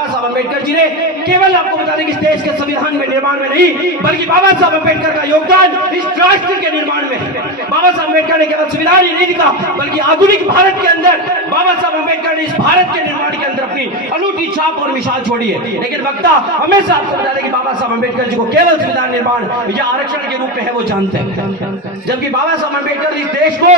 बाबा साहब अम्बेडकर जी ने केवल आपको बता दें कि इस देश के संविधान में निर्माण में नहीं, बल्कि बाबा साहब अम्बेडकर का योगदान इस राष्ट्र के निर्माण में है। बाबा साहब अम्बेडकर ने केवल संविधान ही नहीं लिखा, बल्कि आधुनिक भारत के अंदर बाबा साहब अम्बेडकर ने इस भारत के निर्माण के अंदर अपनी अनूठी छाप और मिसाल छोड़ी है। लेकिन वक्ता हमेशा आपको बता दें कि बाबा साहब अम्बेडकर जी को केवल संविधान निर्माण या आरक्षण के रूप में है वो जानते हैं, जबकि बाबा साहब अम्बेडकर इस देश को,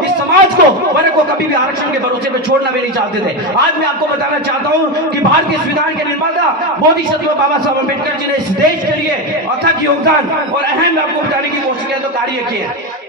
इस समाज को, वर्ग को कभी भी आरक्षण के भरोसे पर छोड़ना भी नहीं चाहते थे। आज मैं आपको बताना चाहता हूं कि भारतीय संविधान के निर्माता बोधिसत्व बाबा साहब अम्बेडकर जी ने इस देश के लिए अथक योगदान और अहम आपको बताने की कोशिश किया तो कार्य किए।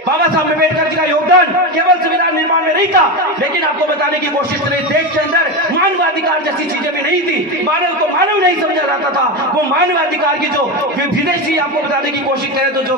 बाबा साहब अम्बेडकर जी का योगदान केवल संविधान निर्माण में नहीं था, लेकिन आपको बताने की कोशिश करें देश के अंदर मानवाधिकार जैसी चीजें भी नहीं थी। मानव को मानव नहीं समझा जाता था। वो मानवाधिकार की जो विदेशी आपको बताने की कोशिश करें तो जो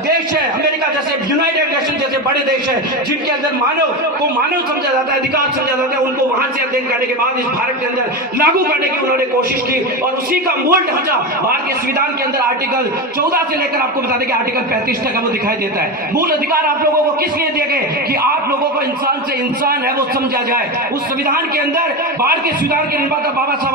देश है अमेरिका जैसे, यूनाइटेड नेशन जैसे बड़े देश है जिनके अंदर मानव को मानव समझा जाता है, अधिकार समझा जाता है, उनको वहां से अध्ययन करने के बाद इस भारत के अंदर लागू करने की उन्होंने कोशिश की और उसी का मूल ढांचा भारतीय संविधान के अंदर आर्टिकल 14 से लेकर आपको बता दें कि आर्टिकल 35 तक वो दिखाई देता है। मूल अधिकार आप लोगों को किस लिए दिए गए कि आप लोगों को इंसान से इंसान है वो समझा जाए। उस संविधान के अंदर भारतीय संविधान के निर्माता बाबा साहब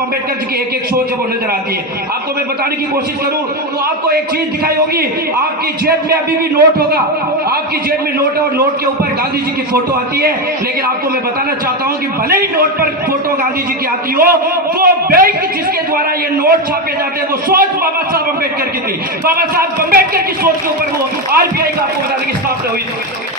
अम्बेडकर जी की एक एक सोच वो नजर आती है। आपको मैं बताने की कोशिश करूं तो आपको एक चीज दिखाई होगी, आपकी जेब में अभी भी नोट होगा, आपकी जेब में नोट है और नोट के ऊपर गांधी जी की फोटो आती है। लेकिन आपको मैं बताना चाहता हूं कि भले ही नोट पर फोटो गांधी जी की आती हो, वो बैंक जिसके द्वारा ये नोट छापे जाते हैं वो सोच बाबा साहब अम्बेडकर की थी। बाबा साहब अम्बेडकर की सोच के ऊपर वो आरबीआई का आपको बताने की स्थापना हुई थी।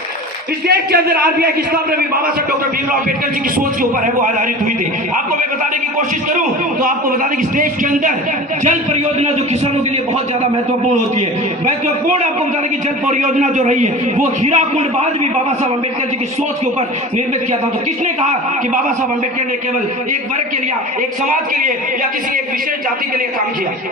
इस देश के अंदर आरबीआई की स्थापना भी बाबा साहब डॉक्टर भीमराव अम्बेडकर जी की सोच के ऊपर है वो आधारित हुई थी। आपको मैं बताने की कोशिश करूं तो आपको बता दें कि इस देश के अंदर जल परियोजना जो किसानों के लिए बहुत ज्यादा महत्वपूर्ण होती है, महत्वपूर्ण आपको बता दें कि जल परियोजना जो रही है वो हीराकुंड बांध भी बाबा साहब अम्बेडकर जी की सोच के ऊपर निर्मित किया था। तो किसने कहा कि बाबा साहब अम्बेडकर ने केवल एक वर्ग के लिए, एक समाज के लिए या किसी एक विशेष जाति के लिए काम किया?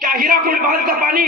क्या हीराकुंड बांध का पानी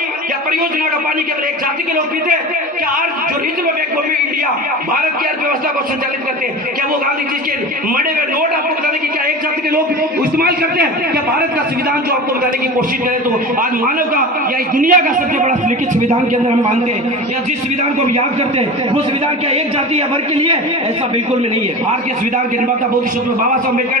या परियोजना का पानी केवल एक जाति के लोग पीते? क्या आज जो reserve bank of India Bharat की अर्थव्यवस्था को संचालित करते हैं, क्या वो गांधी जी के मड़े हुए नोट आपको बताने की क्या एक जाति के लोग इस्तेमाल करते हैं? क्या भारत का संविधान जो आपको बताने की कोशिश करें तो आज मानव का या इस दुनिया का सबसे बड़ा लिखित संविधान के अंदर हम मानते हैं या जिस संविधान को हम याद करते हैं वो संविधान क्या एक जाति या वर्ग के लिए? ऐसा बिल्कुल भी नहीं है। भारतीय संविधान के निर्माता बोधिसत्व बाबा साहब अम्बेडकर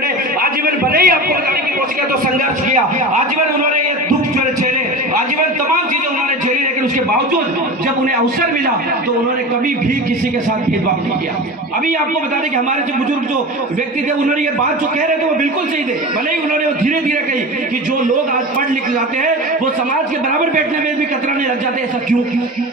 ने आजीवन भले ही आपको बताने की कोशिश किया तो संघर्ष किया, आजीवन उन्होंने ये दुख झेले, आजीवन तमाम चीजें उन्होंने झेली, लेकिन उसके बावजूद जब उन्हें अवसर मिला तो उन्होंने कभी भी किसी के साथ भेदभाव नहीं किया। अभी आपको बता दें कि हमारे जो बुजुर्ग जो व्यक्ति थे उन्होंने ये बात जो कह रहे थे वो बिल्कुल सही थे, भले ही उन्होंने धीरे धीरे कही कि जो लोग आज पढ़ लिख जाते हैं वो समाज के बराबर बैठने में भी कतराने लग जाते हैं। ऐसा क्यों?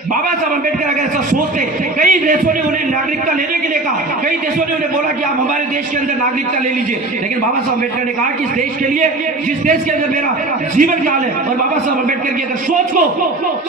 बाबा साहब अम्बेडकर अगर ऐसा सोचते, कई देशों ने उन्हें नागरिकता लेने के लिए कहा, कई देशों ने उन्हें बोला कि आप हमारे देश के अंदर नागरिकता ले लीजिए, लेकिन बाबा साहब अम्बेडकर ने कहा कि इस देश के लिए, जिस देश के अंदर मेरा जीवन काल है, और बाबा साहब अम्बेडकर की अगर सोच को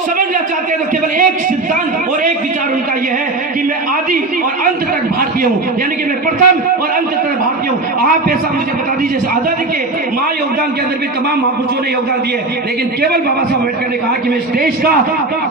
समझना चाहते हैं तो केवल एक सिद्धांत और एक विचार उनका यह है कि मैं आदि और अंत तक भारतीय हूं, यानी कि मैं प्रथम और अंत तक भारतीय हूं। आप ऐसा मुझे बता दीजिए, आजादी के महायोगदान के अंदर भी तमाम महापुरुषों ने योगदान दिए, लेकिन केवल बाबा साहब अम्बेडकर ने कहा कि मैं इस देश का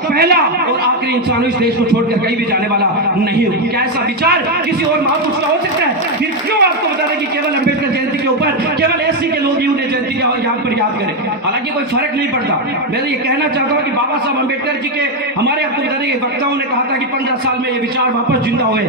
पहला और आखिरी इंसान हूं, इस देश को छोड़कर कहीं भी जाने वाला नहीं हूं। क्या ऐसा विचार किसी और महापुरुष का हो सकता है? फिर क्यों आपको बता दें कि केवल अम्बेडकर जयंती के ऊपर केवल एससी के लोग ही उन्हें जयंती का यहाँ पर याद करें? हालांकि कोई फर्क नहीं पड़ता। मैं ये कहना चाहता हूं कि बाबा साहब अम्बेडकर जी के हमारे आपको बता दें वक्ताओं ने कहा था कि 15 साल में ये विचार वापस जिंदा हुए।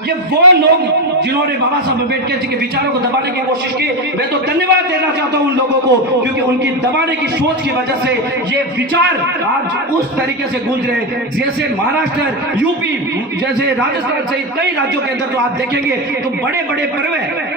ये वो लोग जिन्होंने बाबा साहब अम्बेडकर जी के विचारों को दबाने की कोशिश की, मैं तो धन्यवाद देना चाहता हूं उन लोगों को, क्योंकि उनकी दबाने की सोच की वजह से ये विचार आज उस तरीके से गूंज रहे जैसे महाराष्ट्र, यूपी जैसे राजस्थान सहित कई राज्यों के अंदर तो आप देखेंगे तो बड़े बड़े पर्व,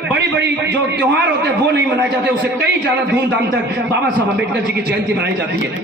बड़ी बड़ी जो त्योहार होते हैं वो नहीं मनाए जाते, उससे कई ज्यादा धूमधाम तक बाबा साहब अम्बेडकर जी की जयंती मनाई जाती है।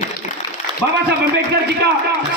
बाबा साहब अम्बेडकर जी का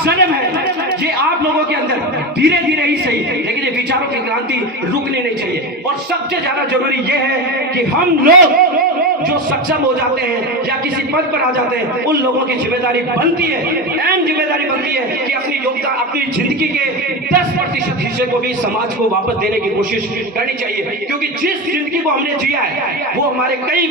जन्म है, ये आप लोगों के अंदर धीरे धीरे ही सही, लेकिन ये विचारों की क्रांति रुकनी नहीं चाहिए। और सबसे ज्यादा जरूरी ये है कि हम लोग जो सक्षम हो जाते हैं या किसी पद पर आ जाते हैं, उन लोगों की जिम्मेदारी बनती है, अहम जिम्मेदारी बनती है कि अपनी योगदान, अपनी जिंदगी के 10% हिस्से को भी समाज को वापस देने की कोशिश करनी चाहिए। क्योंकि जिस जिंदगी को हमने जिया है वो हमारे कई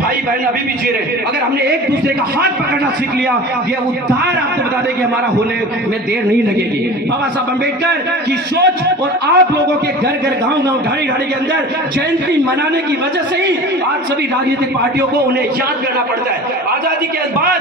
भाई बहन अभी भी जी रहे हैं। अगर हमने एक दूसरे का हाथ पकड़ना सीख लिया, ये उद्धार आपको बता दें कि हमारा होने में देर नहीं लगेगी। बाबा साहब अम्बेडकर की सोच और आप लोगों के घर घर, गांव गांव, ढाड़ी ढाड़ी के अंदर जयंती मनाने की वजह से ही आज सभी राजनीतिक पार्टियों को उन्हें याद करना पड़ता है। आजादी के बाद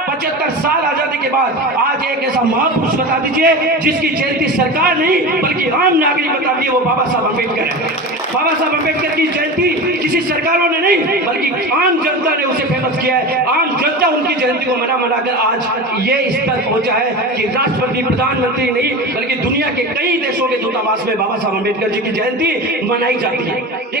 75 साल आजादी के बाद आज एक ऐसा महापुरुष बता दीजिए जिसकी जयंती सरकार नहीं बल्कि आम नागरिक बताती है, वो बाबा साहब अम्बेडकर है। बाबा साहब अम्बेडकर की जयंती किसी सरकारों ने नहीं बल्कि आम जनता ने उसे फेमस किया है। आम जनता उनकी जयंती को मनाकर आज ये स्तर पहुंचा है कि राष्ट्रपति प्रधानमंत्री नहीं बल्कि दुनिया के कई देशों के दूतावास में बाबा साहब अम्बेडकर जी की जयंती मनाई जाती है। ये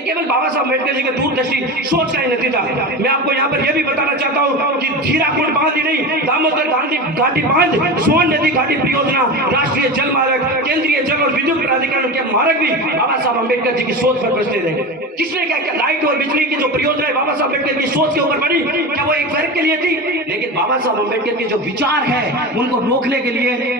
केवल बाबा साहब अम्बेडकर जी के दूरदर्शी सोच का ही नतीजा है। मैं आपको यहाँ पर यह भी बताना चाहता हूँ कि हीराकुंड बांध ही नहीं, दामोदर गांधी घाटी बांध, स्वर्ण नदी घाटी परियोजना, राष्ट्रीय जल मार्ग, केंद्रीय जल और विद्युत प्राधिकरण के मार्ग भी बाबा साहब अम्बेडकर जी की सोच पर बसते थे। किसने क्या लाइट और बिजली की जो परियोजना है बाबा साहब अम्बेडकर की सोच के ऊपर बनी, क्या वो एक वर्ग के लिए थी? लेकिन बाबा साहब अम्बेडकर के जो विचार है उनको रोकने के लिए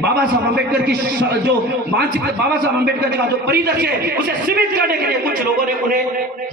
बाबा साहब अम्बेडकर की जो मानसिक बाबा साहब अम्बेडकर का जो परिदृश्य है उसे सीमित करने के लिए कुछ लोगों ने उन्हें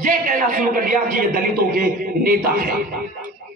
यह कहना शुरू कर दिया कि ये दलितों के नेता है।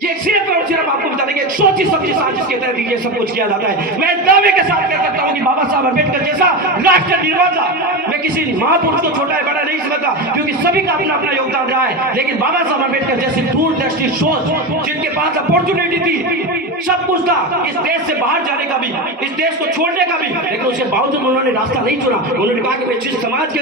ये सिर्फ और सिर्फ आपको बता देंगे सोची समझी साजिश के तहत ये सब कुछ किया जाता है। मैं दावे के साथ कह सकता हूं कि बाबा साहब अम्बेडकर जैसा राष्ट्र निर्माता मैं किसी महापुरुष को छोटा है बड़ा नहीं समझता, क्योंकि सभी का अपना अपना योगदान रहा है। लेकिन बाबा साहब अम्बेडकर जैसी दूरदृष्टि सोच, जिनके पास अपॉर्चुनिटी थी, सब कुछ था इस देश से बाहर जाने का भी, इस देश को छोड़ने का भी, लेकिन उसके बावजूद उन्होंने रास्ता नहीं चुना। उन्होंने कहा कि मैं जिस समाज के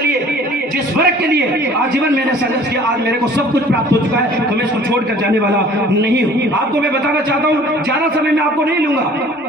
लिए, जिस वर्ग के लिए आजीवन मैंने संघर्ष किया, आज मेरे को सब कुछ प्राप्त हो चुका है, तो मैं इसको छोड़कर जाने वाला नहीं हूं। आपको मैं बताना चाहता हूं, ज्यादा समय में आपको नहीं लूंगा,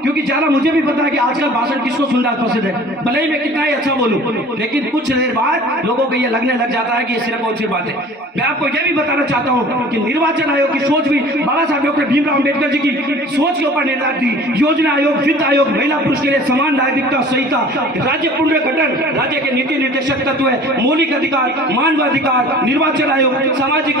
क्योंकि ज्यादा मुझे भी पता है कि आजकल भाषण किसको सुनना पसंद है, भले ही मैं कितना ही अच्छा बोलूं, लेकिन कुछ देर बाद लोगों को यह लगने लग जाता है कि ये सिर्फ और सिर्फ बात है। मैं आपको यह भी बताना चाहता हूं कि निर्वाचन आयोग की सोच भी बाबा साहब डॉक्टर भीमराव अम्बेडकर जी की सोच के ऊपर निर्धारित थी। योजना आयोग, वित्त आयोग, महिला पुरुष के लिए समान नागरिकता संहिता, राज्य पुनर्गठन, राज्य के नीति निर्देशक तत्व, मौलिक अधिकार, मानवाधिकार, निर्वाचन आयोग, सामाजिक,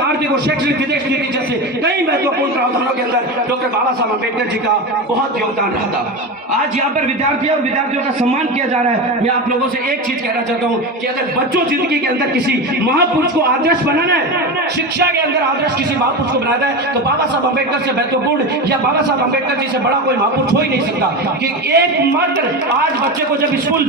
आर्थिक और शैक्षणिक विदेश नीति जैसे कई महत्वपूर्ण प्रावधानों के अंदर डॉक्टर बाबा साहब अम्बेडकर जी का बहुत योगदान रहा था। आज यहाँ पर विद्यार्थी और विद्यार्थियों का सम्मान किया जा रहा है। मैं आप लोगों से एक चीज कहना चाहता हूँ कि अगर बच्चों जिंदगी के अंदर किसी महापुरुष को आदर्श बनाना है, शिक्षा के अंदर आदर्श किसी महापुरुष को बनाना है, तो बाबा साहब अम्बेडकर से महत्वपूर्ण या बाबा साहब अम्बेडकर जी से बड़ा कोई महापुरुष हो ही नहीं सकता। कि एकमात्र आज बच्चे को जब स्कूल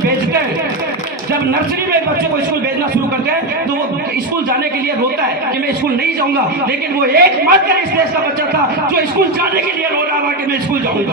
भेजते हैं, जब नर्सरी में बच्चे को स्कूल भेजना शुरू करते हैं, तो वो स्कूल जाने के लिए रोता है कि मैं स्कूल नहीं जाऊंगा, लेकिन वो एकमात्र इस देश का बच्चा था जो स्कूल जाने के लिए रो रहा था कि मैं स्कूल जाऊंगा।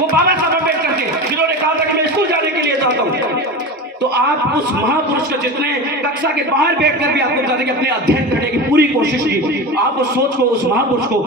वो बाबा साहब अम्बेडकर थे जिन्होंने कहा था कि मैं स्कूल जाने के लिए जाता हूं। तो आप उस महापुरुष को जितने कक्षा के बाहर बैठकर भी आपको बता दें कि अपने अध्ययन करने की पूरी कोशिश की, आप उस सोच को, उस महापुरुष को,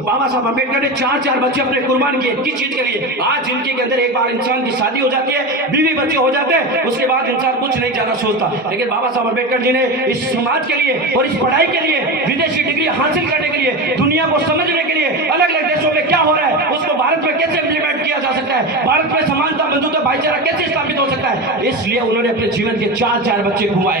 बाबा साहब अम्बेडकर ने 4-4 बच्चे अपने कुर्बान किए किस चीज के लिए? आज जिनके अंदर एक बार इंसान की शादी हो जाती है, बीवी बच्चे हो जाते हैं, उसके बाद इंसान कुछ नहीं ज्यादा सोचता। लेकिन बाबा साहब अम्बेडकर जी ने इस समाज के लिए और इस पढ़ाई के लिए, विदेशी डिग्री हासिल करने के लिए, दुनिया को समझने के लिए, अलग अलग देशों में क्या हो रहा है उसको भारत में कैसे इम्प्लीमेंट किया जा सकता है, भारत में समानता, बंधुता, भाईचारा कैसे स्थापित हो सकता है, इसलिए उन्होंने अपने जीवन के 4-4 बच्चे घुमाए,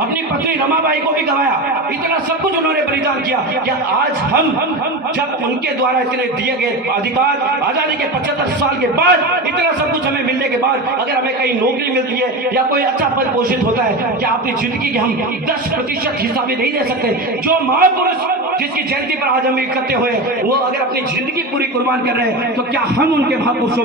अपनी पत्नी रमाबाई को भी गंवाया, इतना सब कुछ उन्होंने बलिदान किया। क्या आज हम जब उनके द्वारा इतने दिए गए अधिकार, आजादी के 75 साल के बाद, इतना सब कुछ हमें मिलने के बाद, अगर हमें कहीं नौकरी मिलती है या कोई अच्छा पद पोषित होता है, क्या अपनी जिंदगी के हम 10% हिस्सा भी नहीं दे सकते? जो महापुरुष जिसकी जयंती पर आज हम इकट्ठे हुए, वो अगर अपनी जिंदगी पूरी कुर्बान कर रहे हैं, तो क्या हम उनके महापुरुषों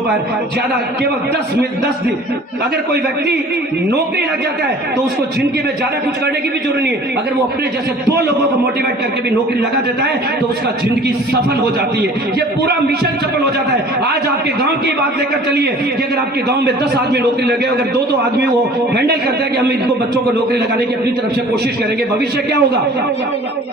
पर ज्यादा केवल 10 दिन, अगर कोई व्यक्ति नौकरी लग जाता है तो उसको जिंदगी में ज्यादा कुछ करने की भी जरूरत नहीं है। अगर वो अपने जैसे 2 लोगों को मोटिवेट करके भी नौकरी लगा देता है तो उसका जिंदगी सफल हो जाती है, ये पूरा मिशन सफल हो जाता है। आज आपके गांव की बात लेकर चलिए कि अगर आपके गांव में 10 आदमी नौकरी लगे, अगर 2 आदमी वो हैंडल करते हैं कि हम इनको बच्चों को नौकरी लगाने की अपनी तरफ से कोशिश करेंगे, भविष्य क्या होगा?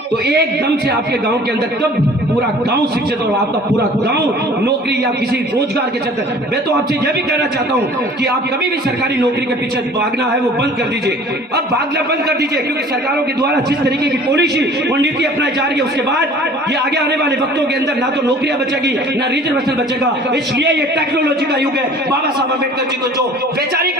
तो एकदम से आपके गांव के अंदर कब पूरा गांव शिक्षित और आपका पूरा गांव नौकरी या किसी रोजगार के चलते। मैं तो आपसे यह भी कहना चाहता हूं कि आप कभी भी सरकारी नौकरी के पीछे भागना है वो बंद कर दीजिए, अब भागना बंद कर दीजिए, क्योंकि सरकारों के द्वारा जिस तरीके की पॉलिसी और नीति अपनाई जा रही है, उसके बाद ये आगे आने वाले वक्तों के अंदर ना तो नौकरियां बचेगी ना रिजर्वेशन बचेगा। इसलिए ये टेक्नोलॉजी का युग है। बाबा साहब अम्बेडकर जी को जो वैचारिक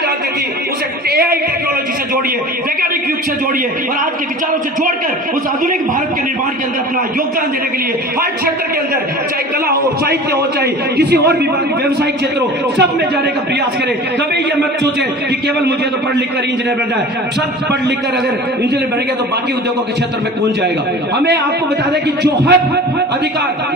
क्रांति थी उसे AI टेक्नोलॉजी से जोड़िए, वैज्ञानिक युग से जोड़िए और आज के विचारों से जोड़कर उस आधुनिक भारत के निर्माण के अंदर अपना योगदान देने के लिए हर क्षेत्र के अंदर, चाहे कला हो, साहित्य हो, चाहे किसी और विभाग व्यवसायिक क्षेत्र हो, सब में जाने का प्रयास करें। कभी ये मत सोचे कि केवल मुझे तो पढ़ लिख कर इंजीनियर बनना है। सब पढ़ लिख कर अगर इंजीनियर बनेंगे तो बाकी उद्योगों के क्षेत्र में कौन जाएगा? हमें आपको बता दें कि जो हक अधिकार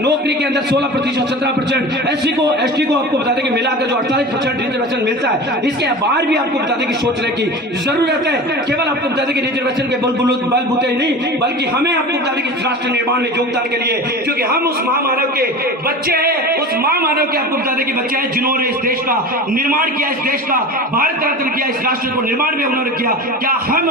नौकरी के अंदर 16%, 17%, SC को ST को आपको बता दें कि मिलाकर जो 48% रिजर्वेशन मिलता है, इसके बाहर भी आपको बता दें कि सोचने की जरूरत है। केवल आपको बता दें कि रिजर्वेशन के बलबूते ही नहीं, बल्कि हमें आपको बता दें कि राष्ट्र राष्ट्र निर्माण में योगदान के लिए, क्योंकि हम उस महामानव के बच्चे हैं, उस महामानव के आपको बता दें कि बच्चे हैं जिन्होंने इस देश का निर्माण किया, इस देश का भारत रत्न किया, इस राष्ट्र को निर्माण में उन्होंने किया। क्या हम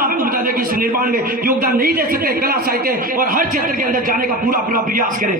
आपको बता दें कि इस निर्माण में योगदान नहीं दे सकते? कला साहित्य और हर क्षेत्र के अंदर जाने का पूरा प्रयास करें।